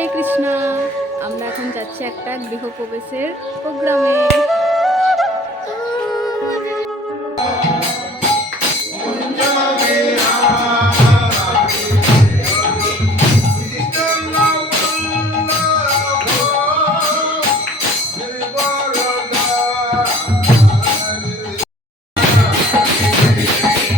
হরে কৃষ্ণা। আমরা এখন যাচ্ছি একটা গৃহপ্রবেশের প্রোগ্রামে।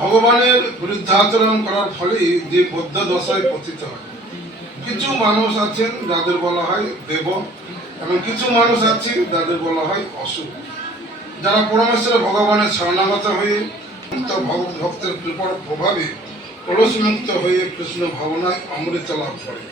ভগবানের বিরুদ্ধাচরণ করার ফলেই যে বদ্ধ দশায় পতিত হয়। কিছু মানুষ আছেন যাদের বলা হয় দেব, এবং কিছু মানুষ আছে যাদের বলা হয় অসুর, যারা পরমেশ্বর ভগবানের শরণাগত হয়ে ভক্তের কৃপার প্রভাবে কলসমুক্ত হয়ে কৃষ্ণ ভাবনায় অমৃত লাভ করে।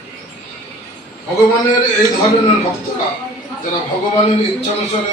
ভগবানের এই ধরনের ভক্তরা যারা ভগবানের ইচ্ছানুসারে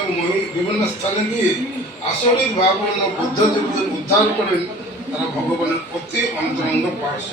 বিভিন্ন স্থানে গিয়ে আসরিক ভাবনা বুদ্ধদেবদের উদ্ধার করেন, তারা ভগবানের অতি অন্তরঙ্গ পার্শ্ব।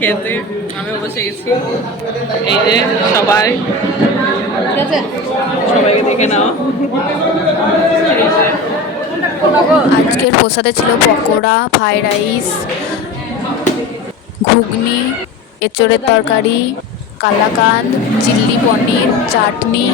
খেতে আমিও বসে গেছি। এই যে সবাই, সবাইকে দেখে নাও। আজকের প্রসাদে ছিল পকোড়া, ফ্রাইড রাইস, ঘুগনি, এঁচোড়ের তরকারি, কালাকান্দ, চিল্লি পনির, চাটনি,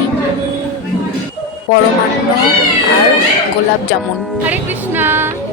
পরমান্ন আর গোলাপ জামুন। হরে কৃষ্ণা।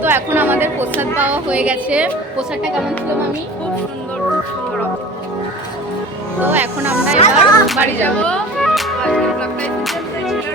তো এখন আমাদের প্রসাদ পাওয়া হয়ে গেছে। প্রসাদটা কেমন ছিল মামি? খুব সুন্দর, খুব সুন্দর। তো এখন আমরা এবার বাড়ি যাব। আজকের ব্লগটা এই পর্যন্তই ছিল।